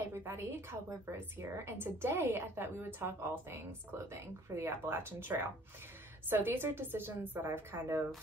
Hi everybody, Cowboy Bros here, and today I thought we would talk all things clothing for the Appalachian Trail. So these are decisions that I've kind of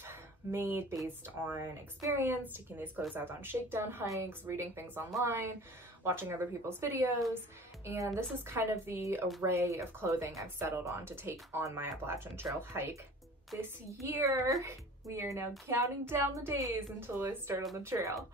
made based on experience, taking these clothes out on shakedown hikes, reading things online, watching other people's videos, and this is kind of the array of clothing I've settled on to take on my Appalachian Trail hike this year. We are now counting down the days until I start on the trail.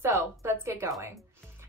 So let's get going.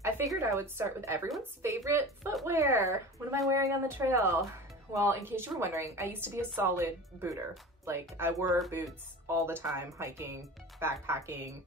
I figured I would start with everyone's favorite footwear. What am I wearing on the trail? Well, in case you were wondering, I used to be a solid booter. Like, I wore boots all the time, hiking, backpacking,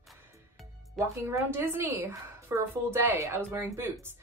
walking around Disney for a full day. I was wearing boots.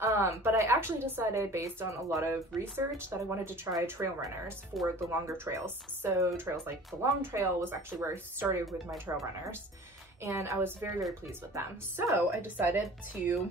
But I actually decided, based on a lot of research, that I wanted to try trail runners for the longer trails. So trails like the Long Trail was actually where I started with my trail runners, and I was very, very pleased with them. So I decided to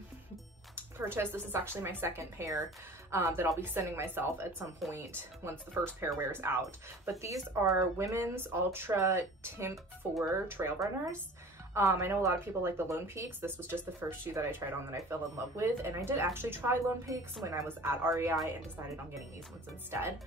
purchase, this is actually my second pair that I'll be sending myself at some point once the first pair wears out. But these are women's Ultra Timp 4 trail runners. I know a lot of people like the Lone Peaks. This was just the first shoe that I tried on that I fell in love with, and I did actually try Lone Peaks when I was at REI and decided on getting these ones instead.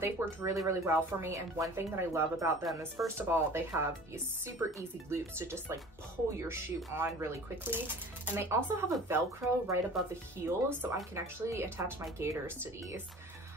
They've worked really, really well for me, and one thing that I love about them is, first of all, they have these super easy loops to just like pull your shoe on really quickly, and they also have a Velcro right above the heels, so I can actually attach my gaiters to these.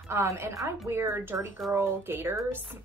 And I wear Dirty Girl gaiters.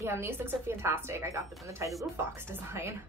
Yeah, and these things are fantastic. I got them in the tiny little fox design.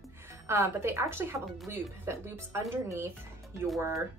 But they actually have a loop that loops underneath your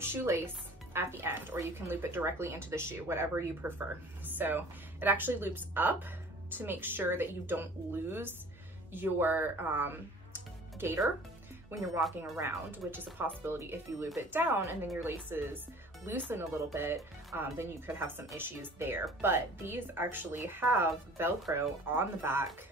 shoelace at the end, or you can loop it directly into the shoe, whatever you prefer. So it actually loops up to make sure that you don't lose your gaiter when you're walking around, which is a possibility if you loop it down and then your laces loosen a little bit, then you could have some issues there. But these actually have Velcro on the back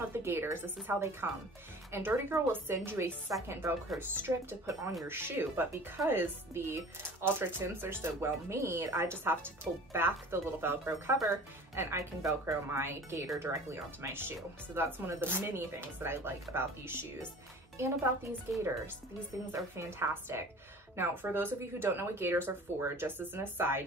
of the gaiters. This is how they come. And Dirty Girl will send you a second Velcro strip to put on your shoe, but because the Ultra Timps are so well made, I just have to pull back the little Velcro cover and I can Velcro my gaiter directly onto my shoe. So that's one of the many things that I like about these shoes and about these gaiters. These things are fantastic. Now, for those of you who don't know what gaiters are for, just as an aside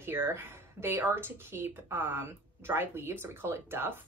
here, they are to keep dried leaves, or we call it duff,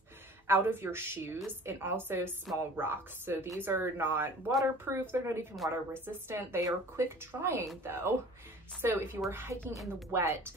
out of your shoes, and also small rocks. So these are not waterproof, they're not even water resistant. They are quick drying though. So if you were hiking in the wet,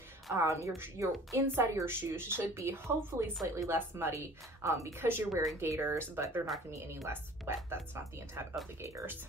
your inside of your shoes should be hopefully slightly less muddy because you're wearing gaiters, but they're not gonna be any less wet. That's not the intent of the gaiters.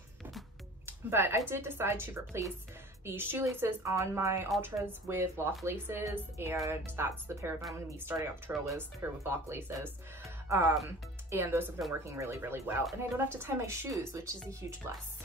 But I did decide to replace the shoelaces on my Ultras with lock laces, and that's the pair that I'm going to be starting off the trail with, the pair with lock laces. And those have been working really, really well. And I don't have to tie my shoes, which is a huge plus.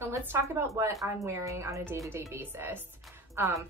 Now let's talk about what I'm wearing on a day-to-day basis.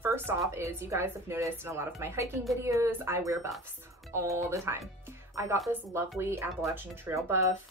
First off is, you guys have noticed in a lot of my hiking videos, I wear buffs all the time. I got this lovely Appalachian Trail buff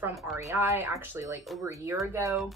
from REI actually like over a year ago.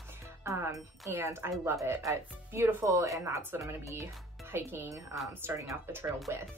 And I love it. It's beautiful, and that's what I'm going to be hiking, starting out the trail with.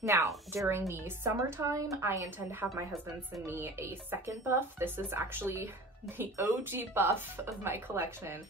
Now, during the summertime, I intend to have my husband send me a second buff. This is actually the OG buff of my collection.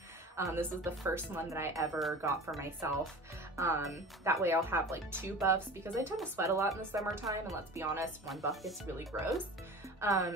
This is the first one that I ever got for myself. That way I'll have like two buffs, because I tend to sweat a lot in the summertime, and let's be honest, one buff gets really gross.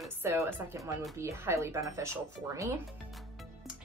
So a second one would be highly beneficial for me.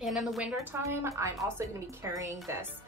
And in the winter time, I'm also going to be carrying this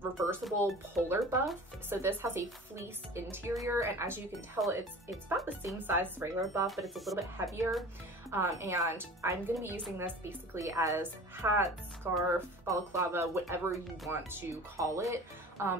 reversible polar buff. So this has a fleece interior, and as you can tell, it's about the same size as regular buff, but it's a little bit heavier. And I'm going to be using this basically as hat, scarf, balaclava, whatever you want to call it,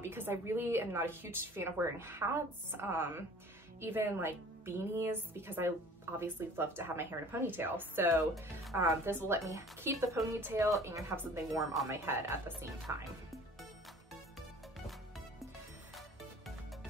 because I really am not a huge fan of wearing hats, even like beanies, because I obviously love to have my hair in a ponytail. So this will let me keep the ponytail and have something warm on my head at the same time.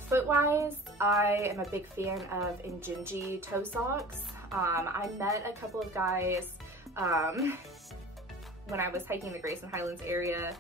Foot-wise, I am a big fan of Injinji toe socks. I met a couple of guys when I was hiking the Grayson Highlands area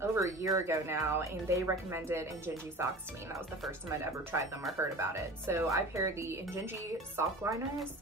over a year ago now, and they recommended Injinji socks to me, and that was the first time I'd ever tried them or heard about it. So I paired the Injinji sock liners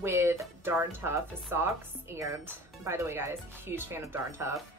with Darn Tough socks, and by the way guys, huge fan of Darn Tough.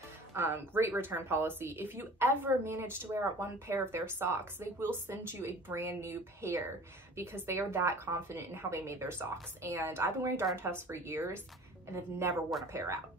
Great return policy. If you ever manage to wear out one pair of their socks, they will send you a brand new pair because they are that confident in how they made their socks. And I've been wearing Darn Toughs for years and have never worn a pair out.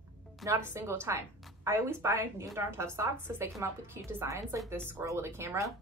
Not a single time. I always buy new Darn Tough socks because they come out with cute designs like this squirrel with a camera.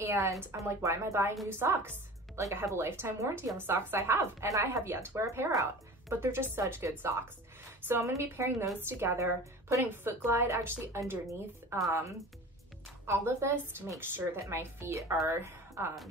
And I'm like, why am I buying new socks? Like, I have a lifetime warranty on the socks I have, and I have yet to wear a pair out, but they're just such good socks. So I'm gonna be pairing those together, putting Foot Glide actually underneath all of this to make sure that my feet are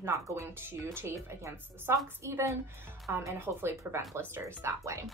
not going to chafe against the socks even, and hopefully prevent blisters that way.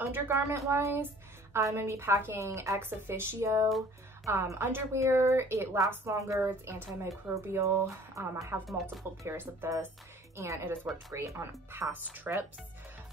Undergarment wise, I'm gonna be packing Ex Officio underwear. It lasts longer, it's antimicrobial. I have multiple pairs of this and it has worked great on past trips.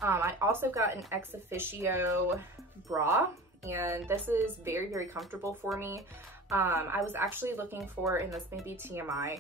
I also got an Ex Officio bra, and this is very, very comfortable for me. I was actually looking for, and this may be TMI,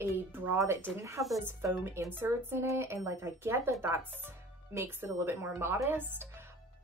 a bra that didn't have those foam inserts in it, and like I get that that's makes it a little bit more modest,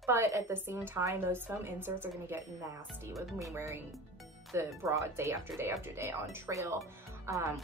but at the same time, those foam inserts are gonna get nasty with me wearing the bra day after day after day on trail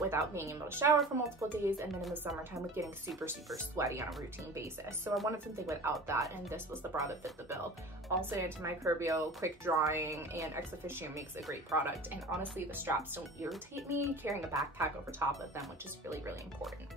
without being able to shower for multiple days, and then in the summertime with getting super, super sweaty on a routine basis. So I wanted something without that, and this was the bra that fit the bill. Also antimicrobial, quick drying, and Ex Officio makes a great product. And honestly, the straps don't irritate me carrying a backpack over top of them, which is really, really important.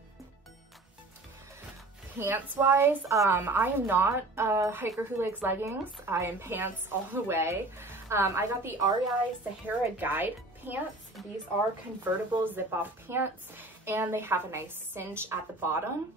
Pants wise, I am not a hiker who likes leggings. I am pants all the way. I got the REI Sahara Guide pants. These are convertible zip-off pants, and they have a nice cinch at the bottom.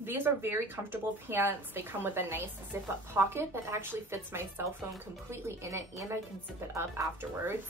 These are very comfortable pants. They come with a nice zip-up pocket that actually fits my cell phone completely in it, and I can zip it up afterwards.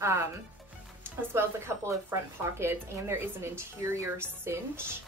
As well as a couple of front pockets, and there is an interior cinch.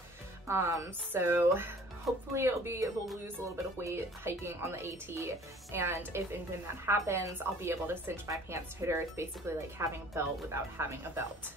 So hopefully I'll be able to lose a little bit of weight hiking on the AT, and if and when that happens, I'll be able to cinch my pants tighter. It's basically like having a belt without having a belt.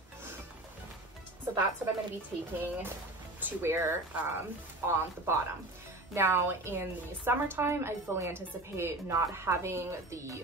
So that's what I'm going to be taking to wear on the bottom. Now in the summertime, I fully anticipate not having the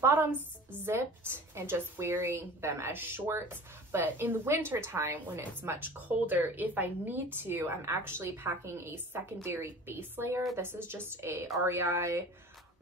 bottoms zipped and just wearing them as shorts. But in the winter time, when it's much colder, if I need to, I'm actually packing a secondary base layer. This is just a REI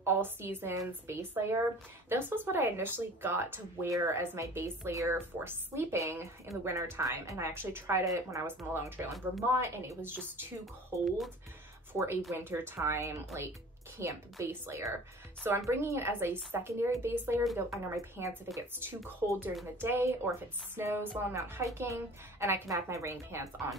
All Seasons base layer. This was what I initially got to wear as my base layer for sleeping in the winter time. And I actually tried it when I was on the long trail in Vermont, and it was just too cold for a winter time, like, camp base layer. So I'm bringing it as a secondary base layer to go under my pants if it gets too cold during the day, or if it snows while I'm out hiking, and I can add my rain pants on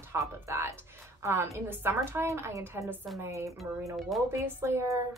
top of that. In the summertime, I intend to send my merino wool base layer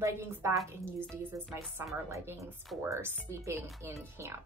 leggings back and use these as my summer leggings for sleeping in camp.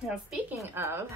Now, speaking of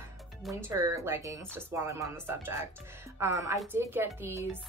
winter leggings, just while I'm on the subject, I did get these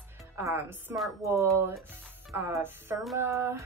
Smart Wool Therma,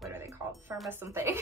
what are they called? Therma something.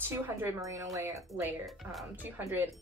200 merino layer, 200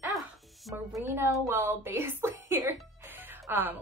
merino wool base layer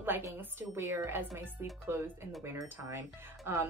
leggings to wear as my sleep clothes in the winter time.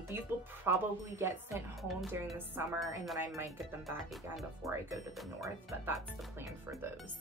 These will probably get sent home during the summer, and then I might get them back again before I go to the north, but that's the plan for those.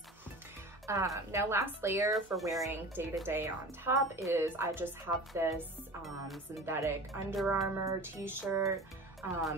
Now, last layer for wearing day-to-day on top is I just have this synthetic Under Armour t-shirt.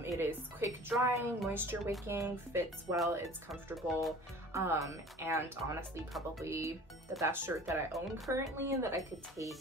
It is quick drying, moisture wicking, fits well, it's comfortable, and honestly probably the best shirt that I own currently that I could take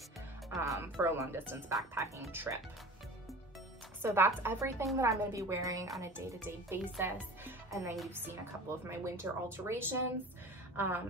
for a long distance backpacking trip. So that's everything that I'm going to be wearing on a day-to-day basis, and then you've seen a couple of my winter alterations.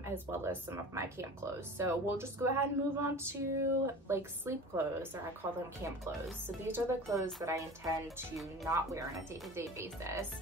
As well as some of my camp clothes. So we'll just go ahead and move on to like sleep clothes, or I call them camp clothes. So these are the clothes that I intend to not wear on a day-to-day basis,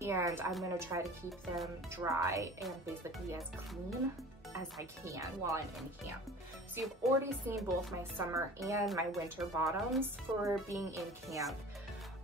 and I'm going to try to keep them dry and basically as clean as I can while I'm in camp. So you've already seen both my summer and my winter bottoms for being in camp.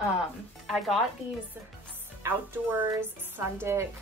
I got these Outdoors Sundick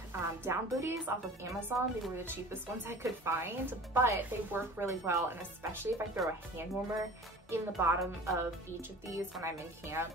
down booties off of Amazon. They were the cheapest ones I could find, but they work really well, and especially if I throw a hand warmer in the bottom of each of these when I'm in camp.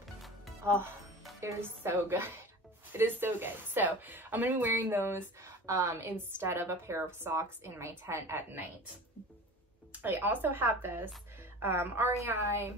Oh, it is so good. It is so good. So I'm gonna be wearing those instead of a pair of socks in my tent at night. I also have this REI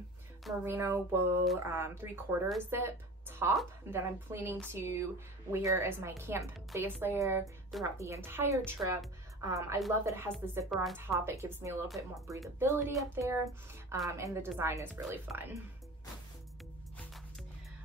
merino wool 3/4 zip top that I'm planning to wear as my camp base layer throughout the entire trip. I love that it has the zipper on top. It gives me a little bit more breathability up there, and the design is really fun.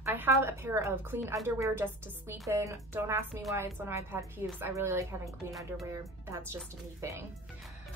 I have a pair of clean underwear just to sleep in. Don't ask me why, it's one of my pet peeves. I really like having clean underwear. That's just a me thing.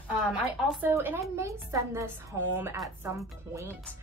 I also, and I may send this home at some point,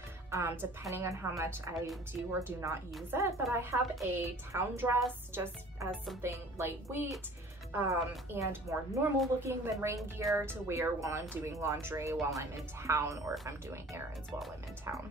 depending on how much I do or do not use it, but I have a town dress just as something lightweight and more normal looking than rain gear to wear while I'm doing laundry while I'm in town, or if I'm doing errands while I'm in town.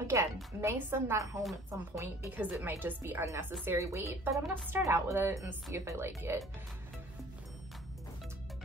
Again, may send that home at some point because it might just be unnecessary weight, but I'm gonna start out with it and see if I like it.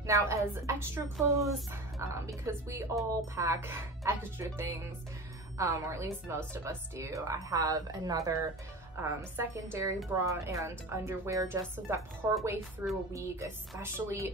Now, as extra clothes, because we all pack extra things, or at least most of us do, I have another secondary bra and underwear just so that partway through a week, especially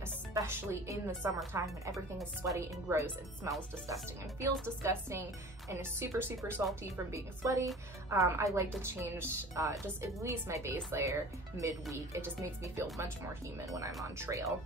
in the summertime when everything is sweaty and gross and smells disgusting and feels disgusting and is super salty from being sweaty, I like to change just at least my base layer midweek. It just makes me feel much more human when I'm on trail.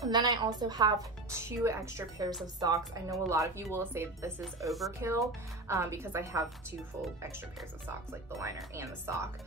And then I also have 2 extra pairs of socks. I know a lot of you will say that this is overkill because I have 2 full extra pairs of socks, like the liner and the sock.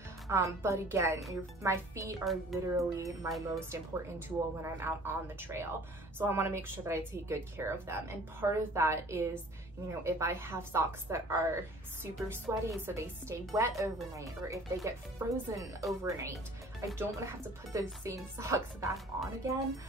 But again, my feet are literally my most important tool when I'm out on the trail. So I wanna make sure that I take good care of them. And part of that is, you know, if I have socks that are super sweaty so they stay wet overnight, or if they get frozen overnight, I don't wanna have to put those same socks back on again.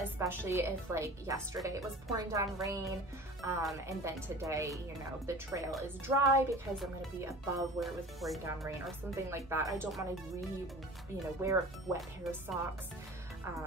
Especially if, like, yesterday it was pouring down rain, and then today, you know, the trail is dry because I'm going to be above where it was pouring down rain or something like that. I don't want to wear a wet pair of socks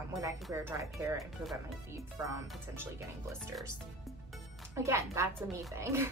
when I could wear a dry pair and prevent my feet from potentially getting blisters. Again, that's a me thing.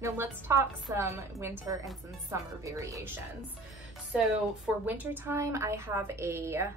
Now let's talk some winter and some summer variations. So for winter time, I have a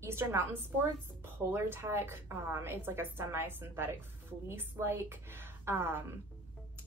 Eastern Mountain Sports Polar Tech. It's like a semi-synthetic fleece-like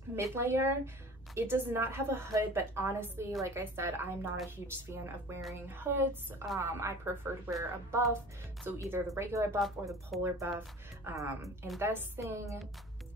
mid-layer. It does not have a hood, but honestly, like I said, I'm not a huge fan of wearing hoods. I prefer to wear a buff, so either the regular buff or the polar buff. And this thing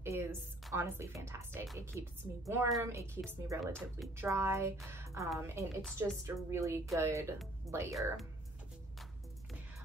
is honestly fantastic. It keeps me warm, it keeps me relatively dry, and it's just a really good layer.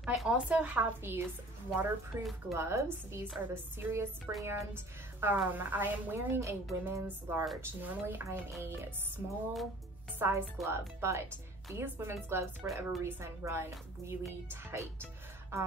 I also have these waterproof gloves. These are the Sirius brand. I am wearing a women's large. Normally I am a small size glove, but these women's gloves, for whatever reason, run really tight.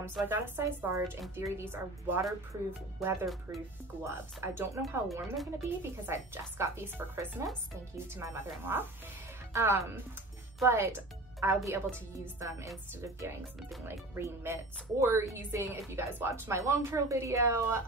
So I got a size large. In theory, these are waterproof, weatherproof gloves. I don't know how warm they're gonna be because I just got these for Christmas. Thank you to my mother-in-law. But I'll be able to use them instead of getting something like rain mitts, or using, if you guys watched my long trail video,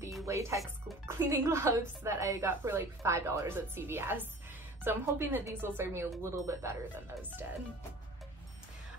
the latex cleaning gloves that I got for like $5 at CVS. So I'm hoping that these will serve me a little bit better than those did.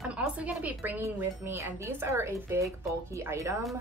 I'm also going to be bringing with me, and these are a big bulky item,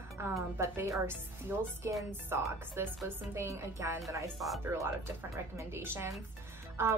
but they are sealskin socks. This was something, again, that I saw through a lot of different recommendations.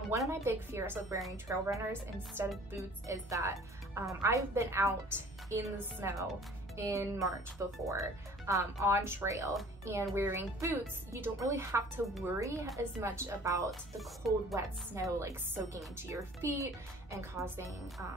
One of my big fears with wearing trail runners instead of boots is that I've been out in the snow in March before on trail, and wearing boots, you don't really have to worry as much about the cold, wet snow like soaking into your feet and causing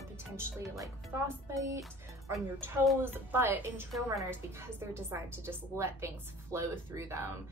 potentially like frostbite on your toes. But in trail runners, because they're designed to just let things flow through them,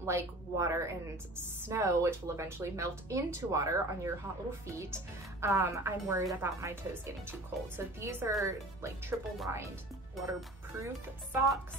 like water and snow, which will eventually melt into water on your hot little feet, I'm worried about my toes getting too cold. So these are like triple lined waterproof socks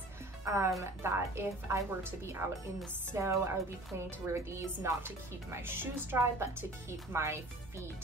that if I were to be out in the snow, I would be planning to wear these not to keep my shoes dry, but to keep my feet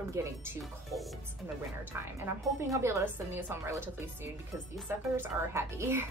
from getting too cold in the winter time. And I'm hoping I'll be able to send these home relatively soon because these suckers are heavy.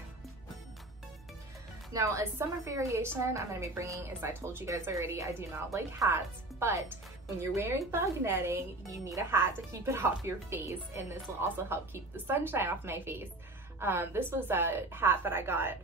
Now, a summer variation I'm going to be bringing, as I told you guys already, I do not like hats, but when you're wearing bug netting, you need a hat to keep it off your face, and this will also help keep the sunshine off my face. This was a hat that I got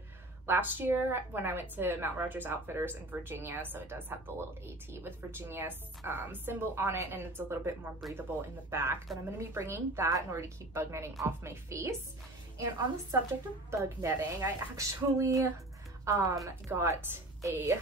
last year when I went to Mount Rogers Outfitters in Virginia, so it does have the little AT with Virginia symbol on it, and it's a little bit more breathable in the back, but I'm going to be bringing that in order to keep bug netting off my face. And on the subject of bug netting, I actually got a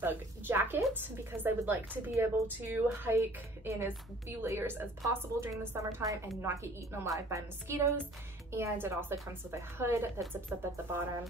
bug jacket because I would like to be able to hike in as few layers as possible during the summertime and not get eaten alive by mosquitoes. And it also comes with a hood that zips up at the bottom,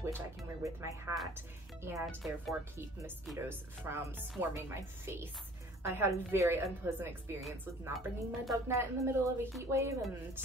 which I can wear with my hat and therefore keep mosquitoes from swarming my face. I had a very unpleasant experience with not bringing my bug net in the middle of a heat wave, and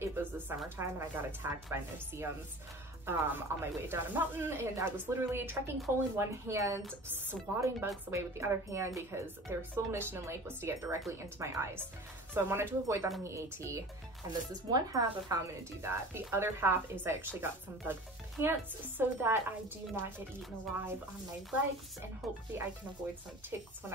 it was the summertime and I got attacked by no-see-ums on my way down a mountain, and I was literally trekking pole in one hand, swatting bugs away with the other hand because their sole mission in life was to get directly into my eyes. So I wanted to avoid that on the AT, and this is one half of how I'm going to do that. The other half is I actually got some bug pants so that I do not get eaten alive on my legs, and hopefully I can avoid some ticks when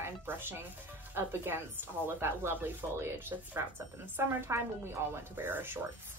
I'm brushing up against all of that lovely foliage that sprouts up in the summertime when we all want to wear our shorts.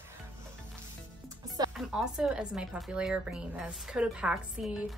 So I'm also, as my puffy layer, bringing this Cotopaxi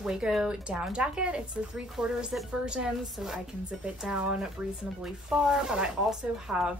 Wago down jacket. It's the 3/4 zip version, so I can zip it down reasonably far, but I also have,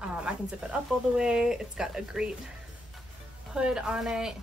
I can zip it up all the way. It's got a great hood on it.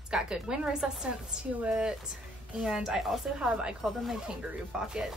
It's got good wind resistance to it. And I also have, I call them my kangaroo pockets.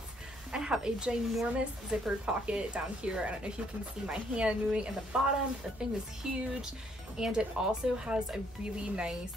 I have a ginormous zippered pocket down here. I don't know if you can see my hand moving at the bottom. The thing is huge. And it also has a really nice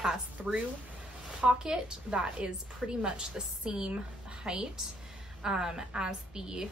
pass-through pocket that is pretty much the same height as the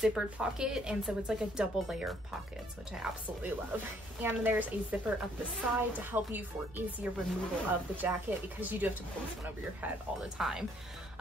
zippered pocket, and so it's like a double layer of pockets, which I absolutely love. And there's a zipper up the side to help you for easier removal of the jacket because you do have to pull this one over your head all the time.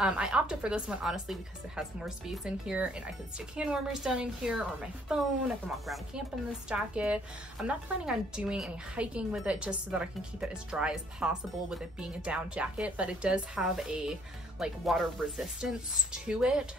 I opted for this one honestly because it has more space in here, and I can stick hand warmers down in here or my phone. I can walk around camp in this jacket. I'm not planning on doing any hiking with it just so that I can keep it as dry as possible with it being a down jacket, but it does have a like water resistance to it.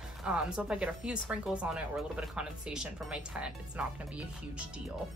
So if I get a few sprinkles on it or a little bit of condensation from my tent, it's not going to be a huge deal.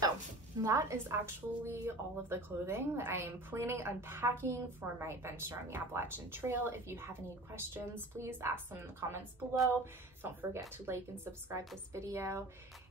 So that is actually all of the clothing that I am planning on packing for my adventure on the Appalachian Trail. If you have any questions, please ask them in the comments below. Don't forget to like and subscribe this video.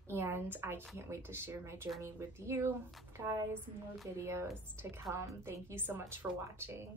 And I can't wait to share my journey with you guys. More videos to come. Thank you so much for watching.